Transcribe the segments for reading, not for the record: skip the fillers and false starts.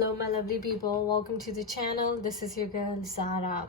Hello my lovely people, welcome to the channel. This is your girl Zara.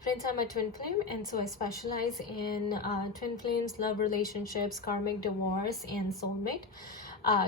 Friends, I'm a twin flame and so I specialize in twin flames, love relationships, karmic divorce and soulmate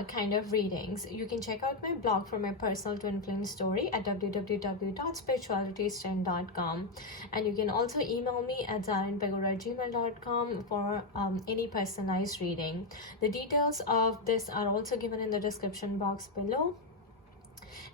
kind of readings. You can check out my blog for my personal twin flame story at www.spiritualitystrength.com, and you can also email me at zarinpagoda@gmail.com for any personalized reading. The details of this are also given in the description box below.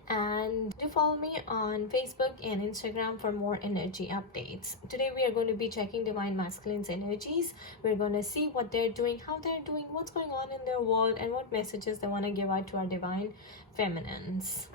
And do follow me on Facebook and Instagram for more energy updates. Today we are going to be checking divine masculine's energies. We're going to see what they're doing, how they're doing, what's going on in their world, and what messages they want to give out to our divine feminines.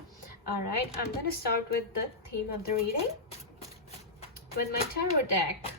All right, I'm going to start with the theme of the reading with my tarot deck.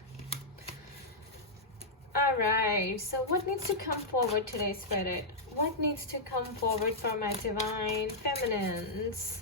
All right, so what needs to come forward today, Spirit? What needs to come forward for my divine feminines?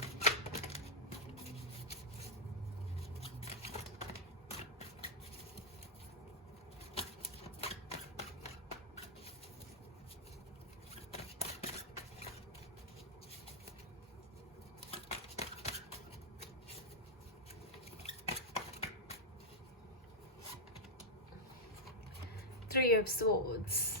Three of Swords.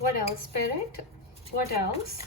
What else, Spirit? What else?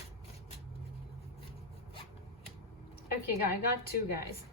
Okay, I got two, guys.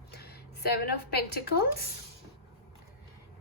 Seven of Pentacles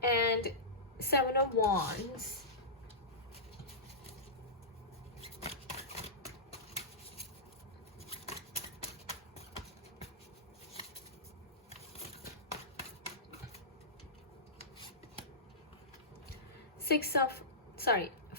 and Seven of Wands.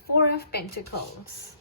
Four of Pentacles.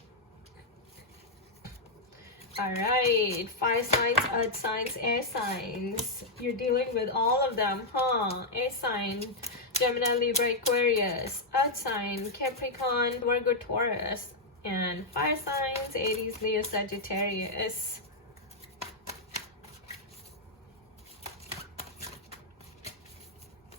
All right, fire signs, earth signs, air signs. You're dealing with all of them, huh? Air sign, Gemini, Libra, Aquarius. Earth sign, Capricorn, Virgo, Taurus. And fire signs, Aries, Leo, Sagittarius.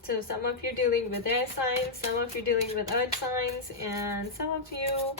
So some of you dealing with air signs, some of you dealing with earth signs, and some of you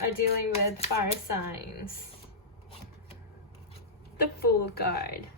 are dealing with fire signs. The Fool card.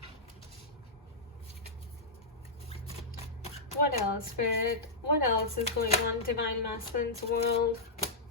What else, Spirit? What else is going on in Divine Masculine's world?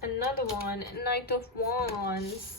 Another one, Knight of Wands.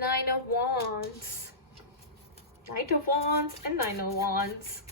Nine of Wands. Knight of Wands and Nine of Wands.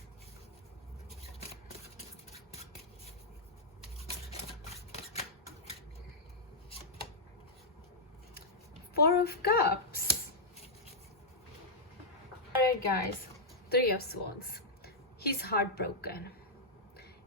Four of Cups. Alright guys, Three of Swords. He's heartbroken.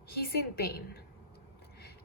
He's in pain.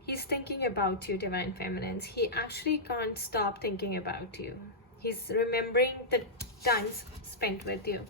He's thinking about you, Divine Feminines. He actually can't stop thinking about you. He's remembering the times spent with you.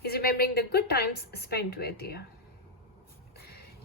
He's remembering the good times spent with you.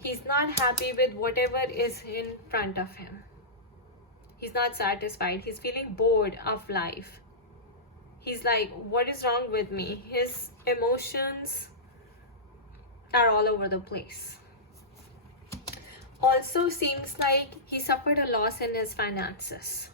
He's not happy with whatever is in front of him. He's not satisfied. He's feeling bored of life. He's like, what is wrong with me? His emotions are all over the place. Also seems like he suffered a loss in his finances.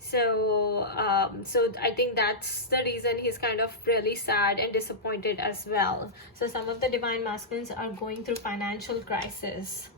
So I think that's the reason he's kind of really sad and disappointed as well. So some of the Divine Masculines are going through financial crisis.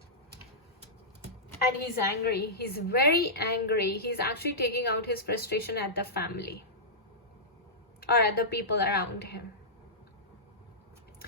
And he's angry. He's very angry. He's actually taking out his frustration at the family or at the people around him.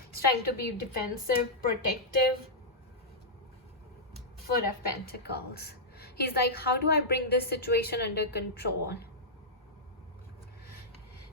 He's trying to be defensive, protective. Four of Pentacles. He's like, how do I bring this situation under control?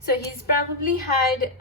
So he's probably had,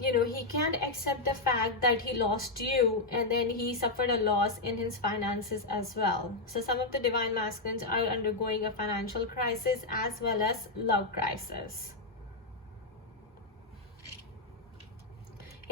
he can't accept the fact that he lost you, and then he suffered a loss in his finances as well. So some of the Divine Masculines are undergoing a financial crisis as well as love crisis.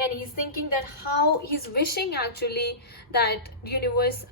and he's thinking that how he's wishing actually that universe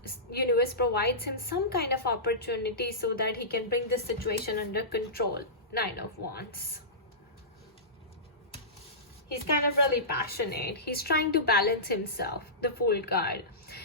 provides him some kind of opportunity so that he can bring this situation under control. Nine of Wands. He's kind of really passionate. He's trying to balance himself. The Fool card.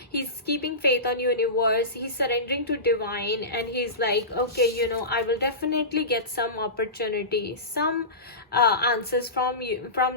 He's keeping faith on universe. He's surrendering to divine, and he's like, okay, you know, I will definitely get some opportunity, some answers from you, from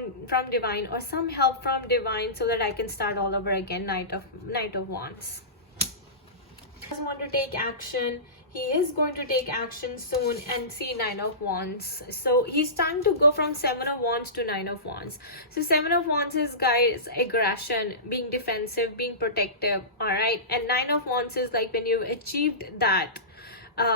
divine, or some help from divine, so that I can start all over again. Knight of Wands. He doesn't want to take action. He is going to take action soon, and see Nine of Wands. So he's trying to go from Seven of Wands to Nine of Wands. So Seven of Wands is, guys, aggression, being defensive, being protective, all right? And Nine of Wands is like when you've achieved that,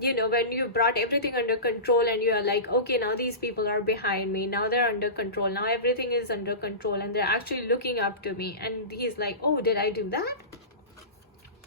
you know, when you brought everything under control and you are like, okay, now these people are behind me, now they're under control, now everything is under control, and they're actually looking up to me. And he's like, oh, did I do that?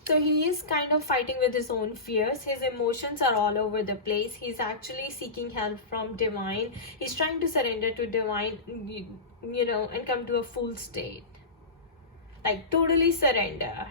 So he is kind of fighting with his own fears. His emotions are all over the place. He's actually seeking help from divine. He's trying to surrender to divine, you know, and come to a full state. Like totally surrender.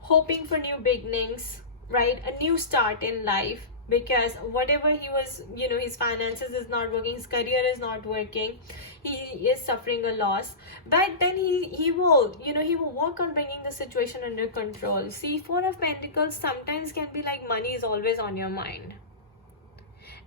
Hoping for new beginnings, right? A new start in life. Because whatever he was, you know, his finances is not working, his career is not working, he is suffering a loss, but then he will, you know, he will work on bringing the situation under control. See, Four of Pentacles sometimes can be like money is always on your mind,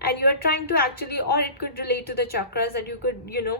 and you are trying to actually, or it could relate to the chakras, that you could, you know,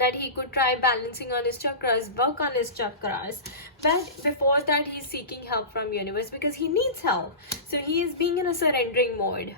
that he could try balancing on his chakras, work on his chakras. But before that, he's seeking help from universe because he needs help. So he is being in a surrendering mode,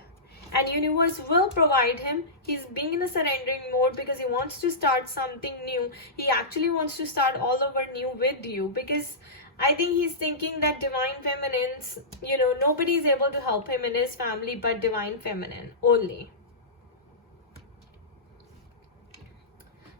and universe will provide him. He's being in a surrendering mode because he wants to start something new. He actually wants to start all over new with you, because I think he's thinking that divine feminines, you know, nobody is able to help him in his family but divine feminine only.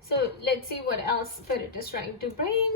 So let's see what else Spirit is trying to bring.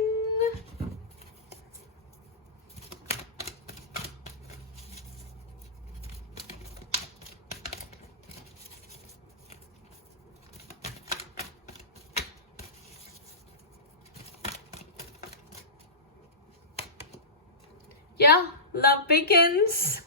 Yeah, love begins.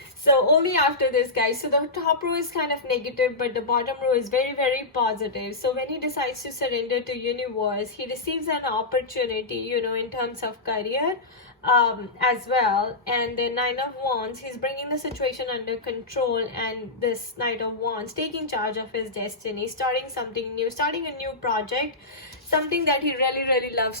So only after this, guys. So the top row is kind of negative, but the bottom row is very, very positive. So when he decides to surrender to universe, he receives an opportunity, you know, in terms of career as well. And the Nine of Wands, he's bringing the situation under control, and this Knight of Wands taking charge of his destiny, starting something new, starting a new project, something that he really, really loves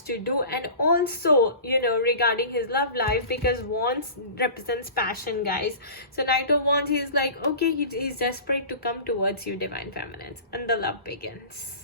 to do. And also, you know, regarding his love life, because Wands represents passion, guys. So Knight of Wands, he's like, okay, he's desperate to come towards you, divine feminines, and the love begins.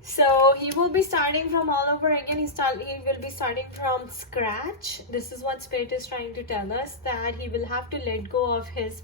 So he will be starting from all over again. He will be starting from scratch. This is what Spirit is trying to tell us, that he will have to let go of his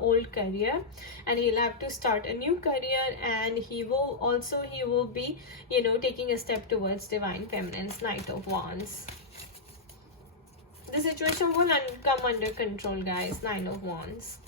old career, and he'll have to start a new career, and he will be, you know, taking a step towards divine feminine's Knight of Wands. The situation will come under control, guys. Nine of Wands.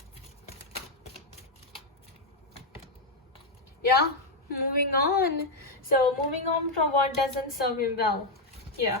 Yeah, moving on. So moving on from what doesn't serve him well here,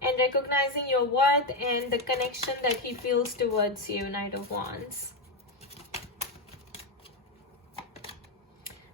and recognizing your worth and the connection that he feels towards you, Knight of Wands.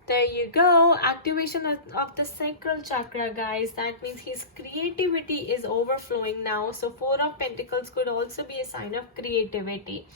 There you go. Activation of the sacral chakra, guys. That means his creativity is overflowing now. So Four of Pentacles could also be a sign of creativity.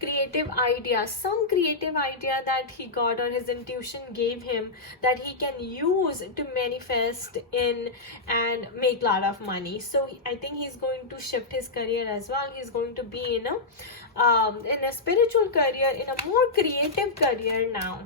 Creative idea. Some creative idea that he got, or his intuition gave him, that he can use to manifest in and make a lot of money. So I think he's going to shift his career as well. He's going to be in a spiritual career, in a more creative career now.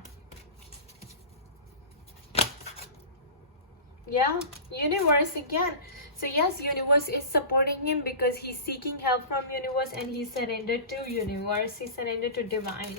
Yeah, universe again. So yes, universe is supporting him because he's seeking help from universe, and he surrendered to universe. He surrendered to divine.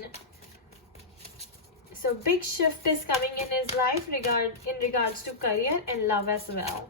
So big shift is coming in his life in regards to career and love as well.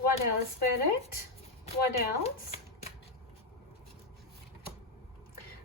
What else, Spirit? What else?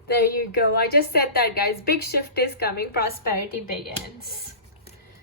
There you go. I just said that, guys. Big shift is coming. Prosperity begins.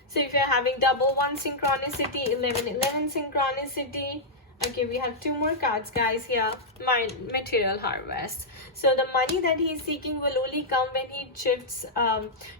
So if you're having double one synchronicity, 11-11 synchronicity, okay, we have two more cards, guys, here. My material harvest. So the money that he's seeking will only come when he shifts,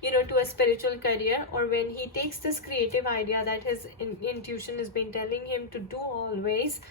you know, to a spiritual career, or when he takes this creative idea that his intuition has been telling him to do always.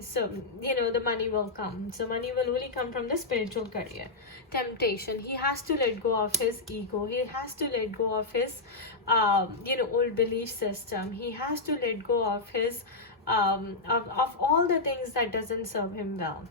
So, you know, the money will come. So money will only come from the spiritual career. Temptation. He has to let go of his ego. He has to let go of his, you know, old belief system. He has to let go of his, of all the things that doesn't serve him well.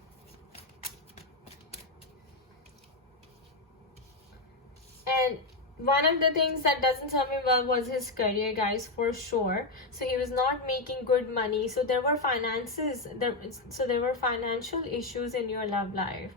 And one of the things that doesn't serve him well was his career, guys, for sure. So he was not making good money. So there were finances, there were financial issues in your love life.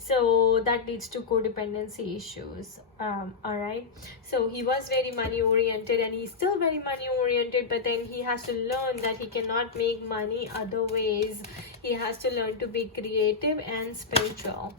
So that leads to codependency issues. All right. So he was very money oriented, and he's still very money oriented, but then he has to learn that he cannot make money other ways. He has to learn to be creative and spiritual.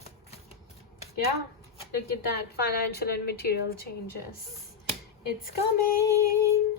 Yeah. Look at that. Financial and material changes. It's coming.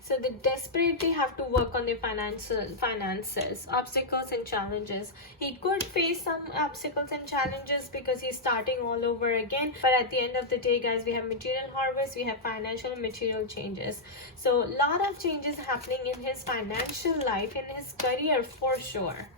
So they desperately have to work on their finances, obstacles and challenges. He could face some obstacles and challenges because he's starting all over again. But at the end of the day, guys, we have material harvest, we have financial and material changes. So a lot of changes happening in his financial life, in his career for sure.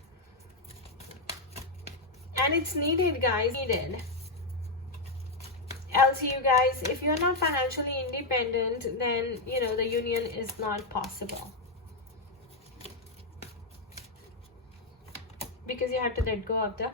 And it's needed, guys, needed. Else, you guys, if you're not financially independent, then, you know, the union is not possible. Because you have to let go of the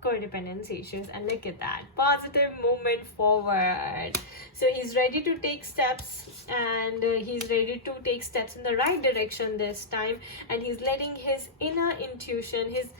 codependency issues. And look at that. Positive movement forward. So he's ready to take steps, and he's ready to take steps in the right direction this time. And he's letting his inner intuition, he's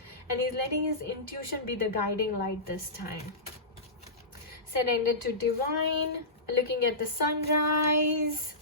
letting his intuition be the guiding light this time. Surrender to divine, looking at the sunrise,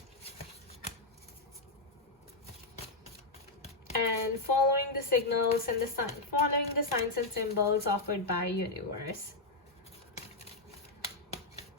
and following the signals and following the signs and symbols offered by universe.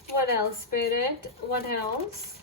What else, Spirit? What else?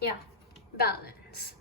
Yeah, balance.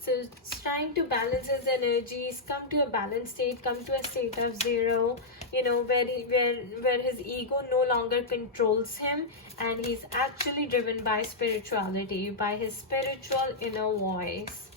So it's trying to balance his energies, come to a balanced state, come to a state of zero, you know, where his ego no longer controls him, and he's actually driven by spirituality, by his spiritual inner voice.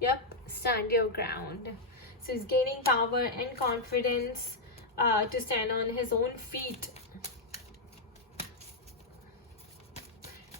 Yep, stand your ground. So he's gaining power and confidence to stand on his own feet.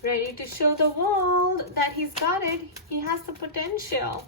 Ready to show the world that he's got it. He has the potential.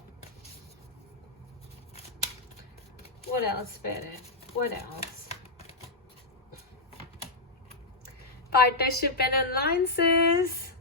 What else, Spirit? What else? Partnership and alliances.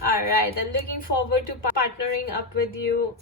Alright, then looking forward to partnering up with you,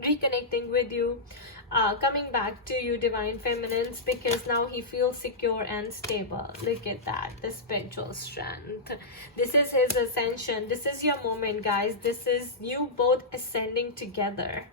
reconnecting with you, coming back to you, divine feminines, because now he feels secure and stable. Look at that, the spiritual strength. This is his ascension. This is your moment, guys. This is you both ascending together.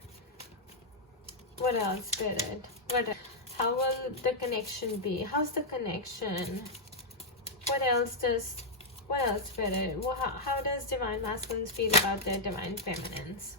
What else, Spirit? What else? How will the connection be? How's the connection? What else, Spirit? How does divine masculines feel about their divine feminines?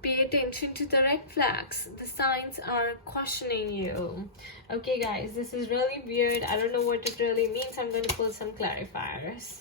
Pay attention to the red flags. The signs are cautioning you. Okay, guys, this is really weird. I don't know what it really means. I'm going to pull some clarifiers.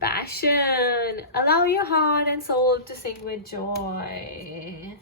Passion. Allow your heart and soul to sing with joy.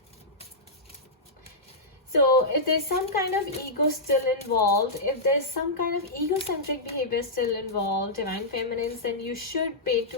So if there's some kind of ego still involved, if there's some kind of egocentric behavior still involved, divine feminines, then you should pay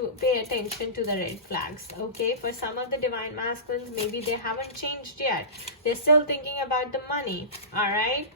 attention to the red flags. Okay, for some of the divine masculines, maybe they haven't changed yet. They're still thinking about the money. All right.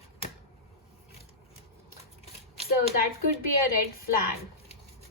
So that could be a red flag,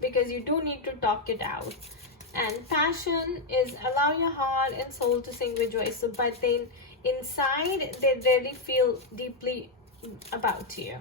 because you do need to talk it out. And passion is allow your heart and soul to sing with joy. So, but then inside, they really feel deeply about you.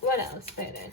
What else, Spirit?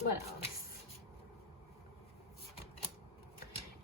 What else?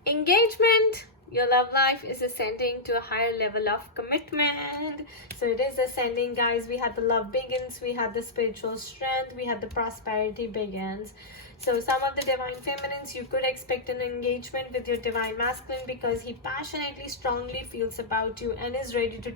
Engagement. Your love life is ascending to a higher level of commitment. So it is ascending, guys. We had the love begins, we had the spiritual strength, we had the prosperity begins. So some of the divine feminines, you could expect an engagement with your divine masculine because he passionately, strongly feels about you and is ready to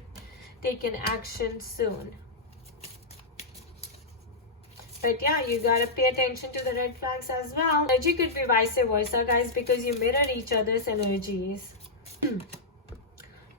take an action soon. But yeah, you gotta pay attention to the red flags as well. Energy could be vice versa, guys, because you mirror each other's energies.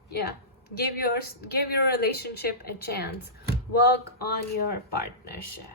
Yeah, give your relationship a chance. Work on your partnership.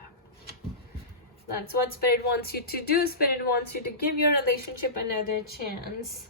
That's what Spirit wants you to do. Spirit wants you to give your relationship another chance.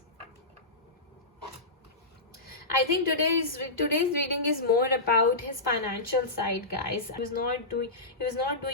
I think today's reading is more about his financial side, guys. He was not doing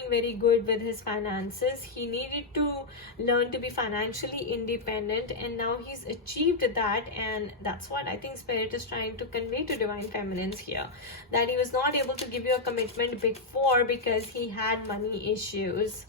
very good with his finances. He needed to learn to be financially independent, and now he's achieved that, and that's what I think Spirit is trying to convey to divine feminines here, that he was not able to give you a commitment before because he had money issues.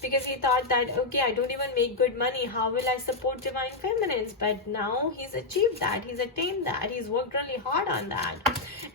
Because he thought that, okay, I don't even make good money, how will I support divine feminines? But now he's achieved that, he's attained that, he's worked really hard on that,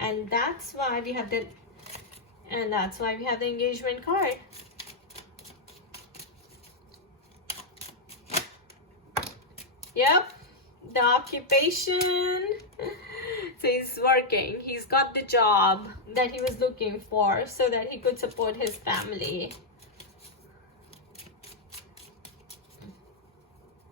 and that's why we have the engagement card. Yep, the occupation. So he's working, he's got the job that he was looking for so that he could support his family.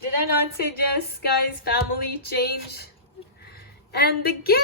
Did I not say just, guys? Family change. And the gift.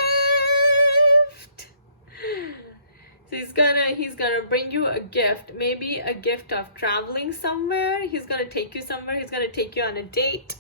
So he's gonna bring you a gift. Maybe a gift of traveling somewhere. He's gonna take you somewhere. He's gonna take you on a date.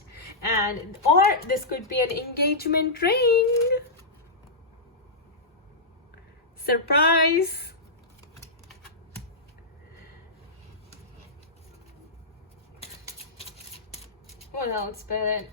Or this could be an engagement ring. Surprise. What else, Spirit?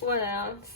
What else?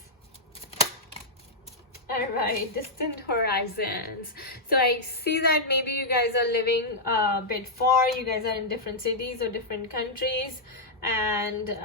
Alright, distant horizons. So I see that maybe you guys are living a bit far. You guys are in different cities or different countries. And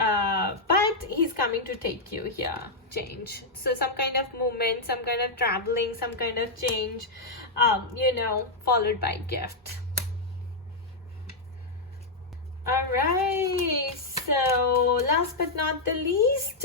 but he's coming to take you here. Change. So some kind of movement, some kind of traveling, some kind of change, followed by gift. Alright, so last but not the least,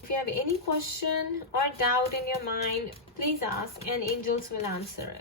if you have any question or doubt in your mind, please ask and angels will answer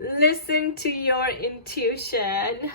it. Listen to your intuition.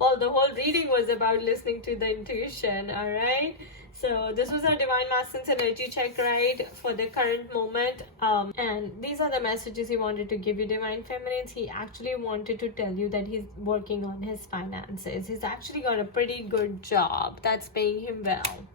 Well, the whole reading was about listening to the intuition, alright? So this was our Divine Masculine's energy check, right, for the current moment. And these are the messages he wanted to give you, Divine Feminines. He actually wanted to tell you that he's working on his finances. He's actually got a pretty good job that's paying him well.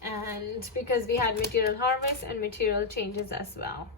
And because we had material harvest and material changes as well.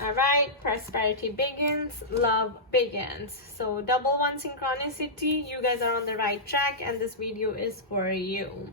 Alright, prosperity begins, love begins. So double one synchronicity, you guys are on the right track and this video is for you.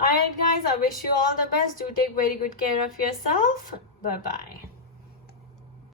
Alright guys, I wish you all the best. Do take very good care of yourself. Bye bye.